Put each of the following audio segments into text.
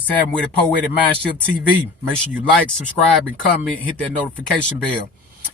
Sam with it, Poetic Mindship TV. Make sure you like, subscribe, and comment. Hit that notification bell.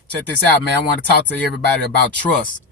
Check this out, man. I want to talk to everybody about trust.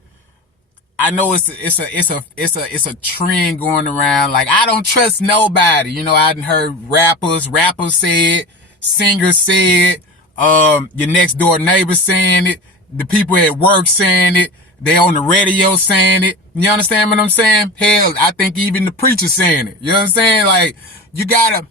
I know it's a trend going around. Like, I don't trust nobody. You know, I done heard rappers say it, singers say it, your next door neighbor saying it, the people at work saying it, they on the radio saying it. You understand what I'm saying? Hell, I think even the preacher saying it. You know what I'm saying? Like, you gotta,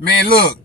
man, look,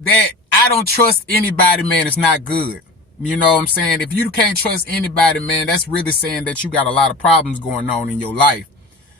that I don't trust anybody, man, it's not good. You know what I'm saying? If you can't trust anybody, man, that's really saying that you got a lot of problems going on in your life.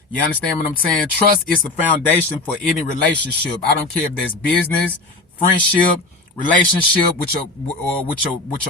You understand what I'm saying? Trust is the foundation for any relationship. I don't care if there's business, friendship, relationship with your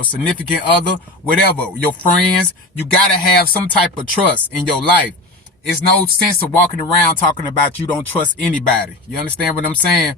significant other, whatever, your friends. You gotta have some type of trust in your life. It's no sense of walking around talking about you don't trust anybody. You understand what I'm saying?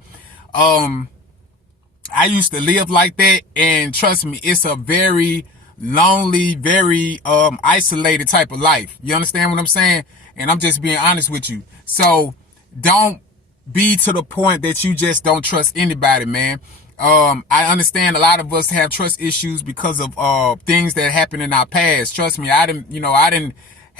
I used to live like that, and trust me, it's a very lonely, very isolated type of life. You understand what I'm saying? And I'm just being honest with you. So don't be to the point that you just don't trust anybody, man. I understand a lot of us have trust issues because of things that happened in our past. Trust me, I'd been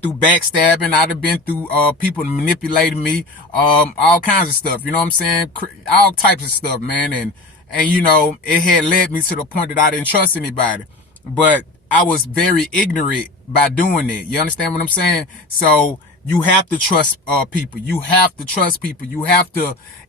through backstabbing, I'd have been through people manipulating me, all kinds of stuff, you know what I'm saying? All types of stuff, man. And you know, it had led me to the point that I didn't trust anybody. But I was very ignorant by doing it. You understand what I'm saying? So you have to trust people. You have to trust people.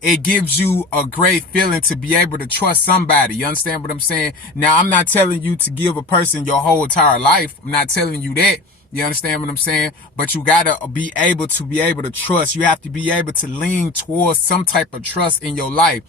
It gives you a great feeling to be able to trust somebody. You understand what I'm saying? Now, I'm not telling you to give a person your whole entire life. I'm not telling you that. You understand what I'm saying? But you gotta be able to trust. You have to be able to lean towards some type of trust in your life.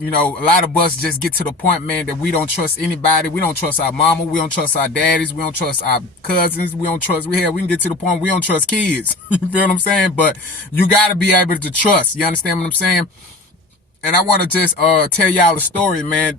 You know, a lot of us just get to the point, man, that we don't trust anybody. We don't trust our mama. We don't trust our daddies. We don't trust our cousins. We can get to the point we don't trust kids. You feel what I'm saying? But you got to be able to trust. You understand what I'm saying? And I want to just tell y'all a story, man.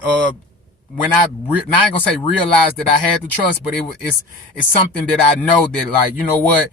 When I ain't gonna say realized that I had to trust, but it's something that I know that, like, you know what?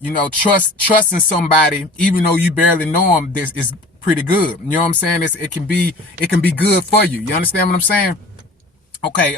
You know, trusting somebody, even though you barely know them, this is pretty good. You know what I'm saying? It can be good for you. You understand what I'm saying? Okay,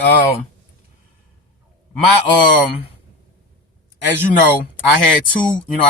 as you know, I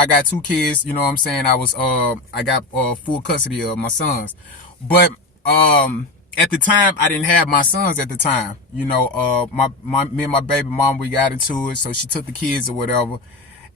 got two kids, you know what I'm saying? I got full custody of my sons. But at the time, I didn't have my sons at the time. You know, me and my baby mom, we got into it, so she took the kids or whatever.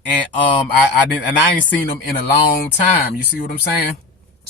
And I ain't seen them in a long time. You see what I'm saying?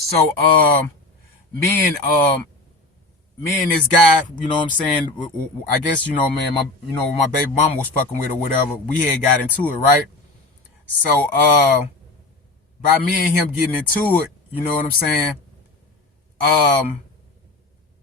So, me and this guy, you know what I'm saying? I guess, you know, man, my baby mama was fucking with or whatever. We had got into it, right? So, by me and him getting into it, you know what I'm saying?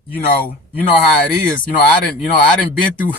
You know how it is. You know, I didn't been through,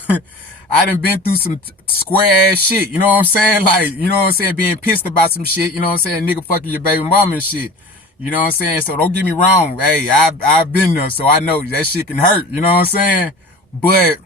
I done been through some square ass shit. You know what I'm saying? Like, you know what I'm saying? Being pissed about some shit. You know what I'm saying? Nigga fucking your baby mama and shit. You know what I'm saying? So don't get me wrong. Hey, I've been there, so I know that shit can hurt. You know what I'm saying? But,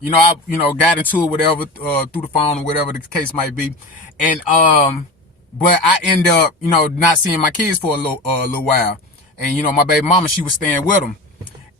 you know, I got into it, whatever, through the phone or whatever the case might be. And, but I end up, you know, not seeing my kids for a little while. And, you know, my baby mama, she was staying with them.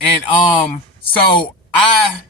And, so I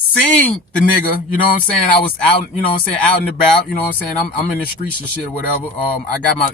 seen the nigga, you know what I'm saying? I was out, you know what I'm saying, out and about, you know what I'm saying? I'm in the streets and shit or whatever. I got my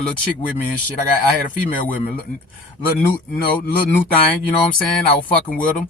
little chick with me and shit. I had a female with me, little new thing, you know what I'm saying? I was fucking with them.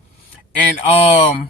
And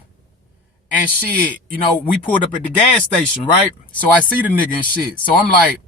shit, you know, we pulled up at the gas station, right? So I see the nigga and shit. So I'm like,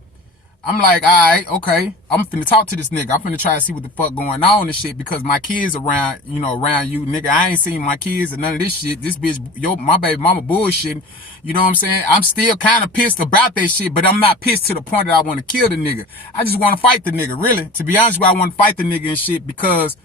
all right, okay. I'm finna talk to this nigga. I'm finna try to see what the fuck going on and shit, because my kids around you, nigga. I ain't seen my kids or none of this shit. This bitch, my baby mama bullshitting. You know what I'm saying? I'm still kind of pissed about that shit, but I'm not pissed to the point that I want to kill the nigga. I just want to fight the nigga, really. To be honest with you, I want to fight the nigga and shit because,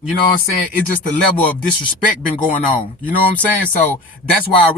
you know what I'm saying, it's just the level of disrespect been going on. You know what I'm saying? So that's why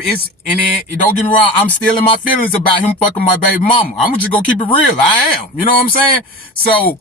and then, don't get me wrong, I'm still in my feelings about him fucking my baby mama. I'm just gonna keep it real. I am. You know what I'm saying? So,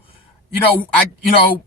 you know,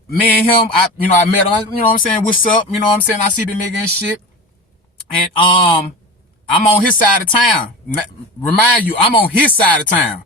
me and him, I met him, you know what I'm saying, what's up? You know what I'm saying? I see the nigga and shit. And, I'm on his side of town. Remind you, I'm on his side of town.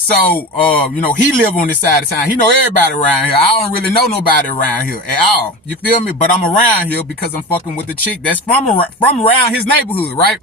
So, you know, he live on this side of town. He know everybody around here. I don't really know nobody around here at all. You feel me? But I'm around here because I'm fucking with the chick that's from around his neighborhood, right?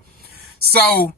So,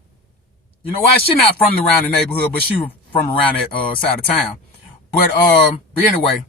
you know why? She not from around the neighborhood, but she from around that side of town. But anyway,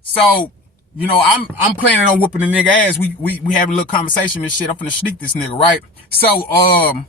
so, you know, I'm planning on whooping the nigga ass. We having a little conversation and shit. I'm finna sneak this nigga, right? So,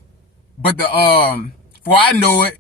but before I know it,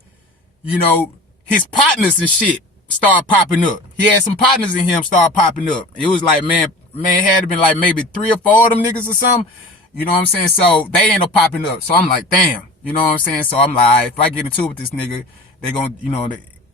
you know, his partners and shit start popping up. He had some partners in him start popping up. It was like, man, had to been like maybe 3 or 4 of them niggas or something. You know what I'm saying? So they end up popping up. So I'm like, damn. You know what I'm saying? So I'm like, if I get into it with this nigga, they gonna, you know,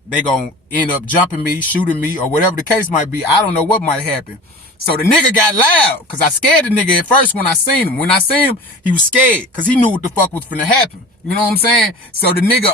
they gonna end up jumping me, shooting me, or whatever the case might be. I don't know what might happen. So the nigga got loud, because I scared the nigga at first when I seen him. When I seen him, he was scared, because he knew what the fuck was finna happen. You know what I'm saying? So the nigga,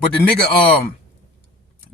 the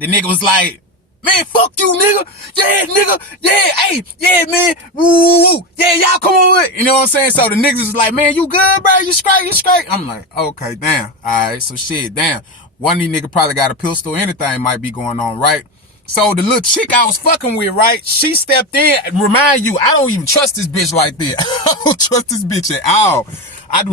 nigga was like, man, fuck you, nigga. Yeah, nigga. Yeah, hey, yeah, man. Woo. Yeah, y'all come on with. You know what I'm saying? So the niggas was like, man, you good, bro? You straight? I'm like, okay, damn. All right, so shit, damn. One of these niggas probably got a pistol. Anything might be going on, right? So the little chick I was fucking with, right? She stepped in. Remind you, I don't even trust this bitch like that. I don't trust this bitch at all. I do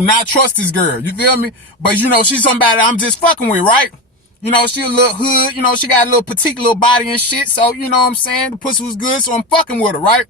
not trust this girl. You feel me? But, you know, she's somebody I'm just fucking with, right? You know, she a little hood. You know, she got a little petite little body and shit. So, you know what I'm saying? The pussy was good, so I'm fucking with her, right?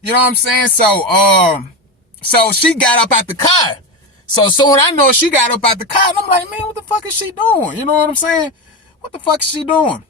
You know what I'm saying? So she got up out the car. So soon I know she got up out the car, and I'm like, man, what the fuck is she doing? You know what I'm saying? What the fuck is she doing?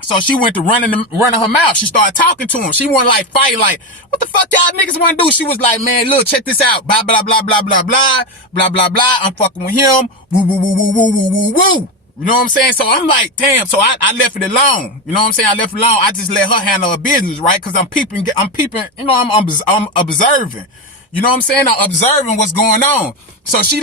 So she went to running her mouth. She started talking to him. She wasn't like fighting, like, what the fuck y'all niggas want to do? She was like, man, look, check this out. Blah, blah, blah, blah, blah, blah, blah, blah, blah. I'm fucking with him. Woo, woo, woo, woo, woo, woo, woo, woo. You know what I'm saying? So I'm like, damn. So I left it alone. You know what I'm saying? I left it alone. I just let her handle her business, right? Cause I'm peeping, you know, I'm observing. You know what I'm saying? I'm observing what's going on. So she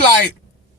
like,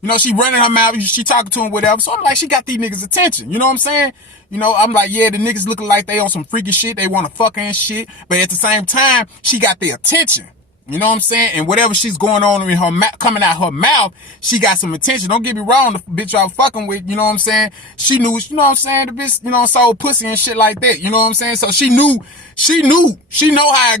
you know, she running her mouth, she talking to him, whatever. So I'm like, she got these niggas' attention. You know what I'm saying? You know, I'm like, yeah, the niggas looking like they on some freaky shit. They want to fuck her and shit. But at the same time, she got their attention. You know what I'm saying? And whatever she's going on in her coming out her mouth, she got some attention. Don't get me wrong, the bitch I was fucking with, you know what I'm saying? She knew, you know what I'm saying? The bitch, you know, sold pussy and shit like that. You know what I'm saying? So she know how it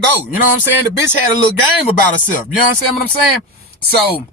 go. You know what I'm saying? The bitch had a little game about herself. You know what I'm saying? So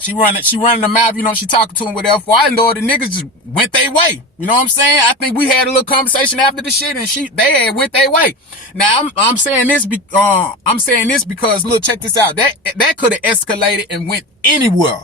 she running the mouth, you know, she talking to him, whatever. For I know the niggas just went their way. You know what I'm saying? I think we had a little conversation after the shit, and they had went their way. Now I'm saying this because look, check this out. That could have escalated and went anywhere.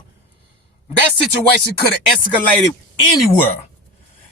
That situation could have escalated anywhere.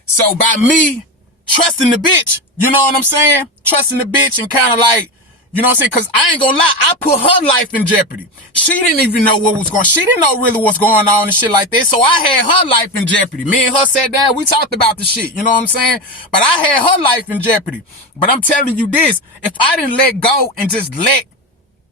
So by me trusting the bitch, you know what I'm saying? Trusting the bitch and kind of like, you know what I'm saying? Cause I ain't gonna lie, I put her life in jeopardy. She didn't even know she didn't know really what's going on and shit like that. So I had her life in jeopardy. Me and her sat down, we talked about the shit, you know what I'm saying? But I had her life in jeopardy. But I'm telling you this, if I didn't let go and just let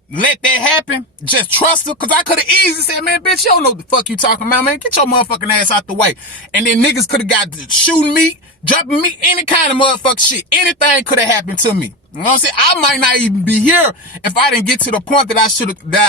that happen, just trust her, cause I could have easily said, man, bitch, you don't know what the fuck you talking about, man. Get your motherfucking ass out the way. And then niggas could have got to shooting me, jumping me, any kind of motherfucking shit. Anything could have happened to me. You know what I'm saying? I might not even be here if I didn't get to the point that I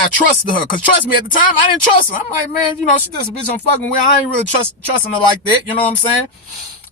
trusted her. Cause trust me, at the time, I didn't trust her. I'm like, man, you know, she just a bitch I'm fucking with. I ain't really trusting her like that. You know what I'm saying?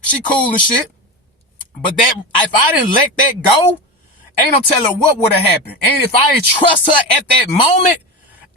She cool and shit. But if I didn't let that go, ain't no telling what would have happened. And if I didn't trust her at that moment,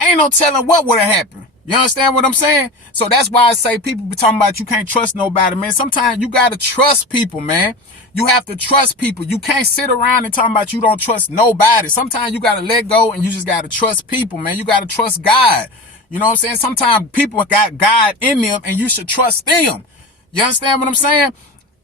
ain't no telling what would have happened. You understand what I'm saying? So that's why I say people be talking about you can't trust nobody, man. Sometimes you gotta trust people, man. You have to trust people. You can't sit around and talk about you don't trust nobody. Sometimes you gotta let go and you just gotta trust people, man. You gotta trust God. You know what I'm saying? Sometimes people got God in them and you should trust them. You understand what I'm saying?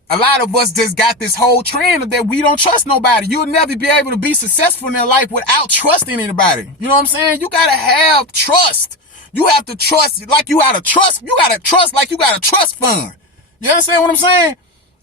A lot of us just got this whole trend that we don't trust nobody. You'll never be able to be successful in their life without trusting anybody. You know what I'm saying? You gotta have trust. You have to trust like you gotta trust. You gotta trust like you got a trust fund. You understand what I'm saying?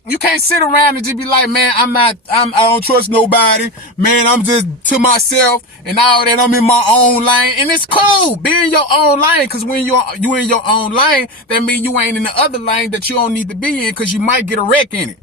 You can't sit around and just be like, man, I don't trust nobody. Man, I'm just to myself and all that. I'm in my own lane. And it's cool. Be in your own lane. Cause when you in your own lane, that means you ain't in the other lane that you don't need to be in, cause you might get a wreck in it.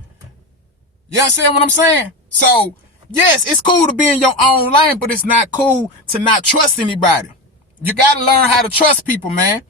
You understand what I'm saying? So yes, it's cool to be in your own lane, but it's not cool to not trust anybody. You gotta learn how to trust people, man.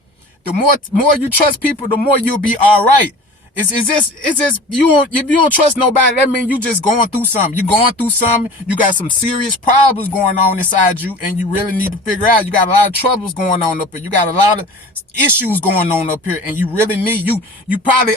The more you trust people, the more you'll be all right. It's just if you don't trust nobody, that means you just going through something. You going through something. You got some serious problems going on inside you, and you really need to figure out. You got a lot of troubles going on up here. You got a lot of issues going on up here, and you really need you probably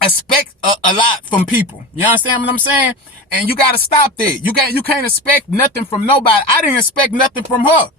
expect a lot from people. You understand what I'm saying? And you got to stop that. You can't expect nothing from nobody. I didn't expect nothing from her.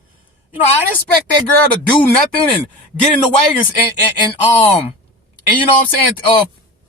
You know, I didn't expect that girl to do nothing and get in the way and you know what I'm saying,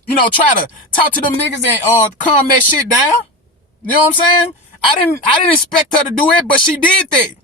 you know, try to talk to them niggas and calm that shit down. You know what I'm saying? I didn't expect her to do it, but she did that.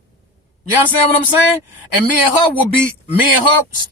You understand what I'm saying? And me and her,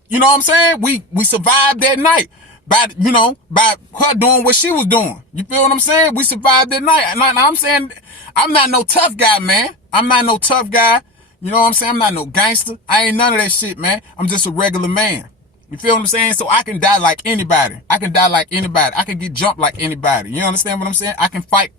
you know what I'm saying? We survived that night by her doing what she was doing. You feel what I'm saying? We survived that night. Now I'm saying I'm not no tough guy, man. I'm not no tough guy. You know what I'm saying? I'm not no gangster. I ain't none of that shit, man. I'm just a regular man. You feel what I'm saying? So I can die like anybody. I can get jumped like anybody. You understand what I'm saying? I can fight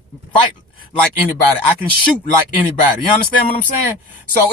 like anybody. I can shoot like anybody. You understand what I'm saying? So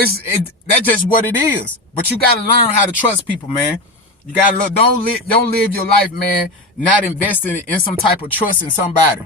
that's just what it is. But you got to learn how to trust people, man. You got to don't live your life, man, not investing in some type of trust in somebody.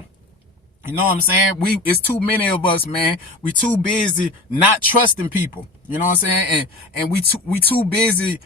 You know what I'm saying? It's too many of us, man. We too busy not trusting people. You know what I'm saying? And we too busy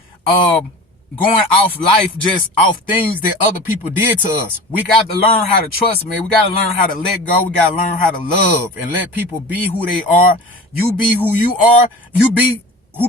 going off life just off things that other people did to us. We got to learn how to trust, man. We got to learn how to let go. We got to learn how to love and let people be who they are. You be who you are. You be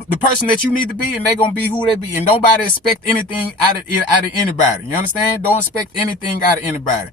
the person that you need to be, and they gonna be who they be. And nobody expect anything out of anybody. You understand? Don't expect anything out of anybody,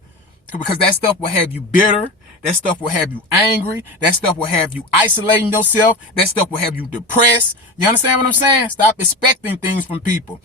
because that stuff will have you bitter. That stuff will have you angry. That stuff will have you isolating yourself. That stuff will have you depressed. You understand what I'm saying? Stop expecting things from people.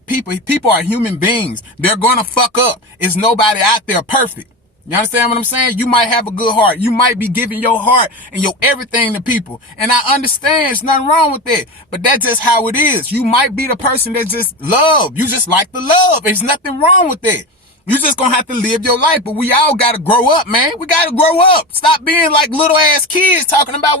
People are human beings. They're going to fuck up. It's nobody out there perfect. You understand what I'm saying? You might have a good heart. You might be giving your heart and your everything to people. And I understand there's nothing wrong with that. But that's just how it is. You might be the person that just love. You just like to love. There's nothing wrong with that. You just gonna have to live your life. But we all gotta grow up, man. We gotta grow up. Stop being like little ass kids talking about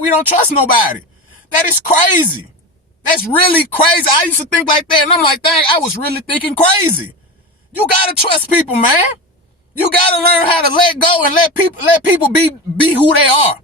we don't trust nobody. That is crazy. That's really crazy. I used to think like that, and I'm like, dang, I was really thinking crazy. You gotta trust people, man. You gotta learn how to let go and let people be who they are.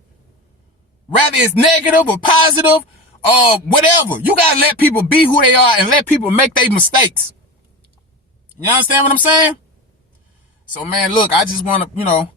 Whether it's negative or positive or whatever. You gotta let people be who they are and let people make their mistakes. You understand what I'm saying? So, man, look, I just want to,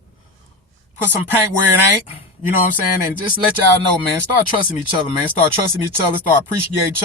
put some paint where it ain't, you know what I'm saying? And just let y'all know, man, start trusting each other, man. Start trusting each other, start appreciating each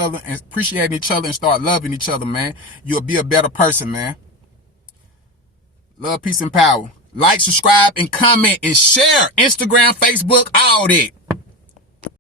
other, and start loving each other, man. You'll be a better person, man. Love, peace, and power. Like, subscribe, and comment, and share. Instagram, Facebook, all that.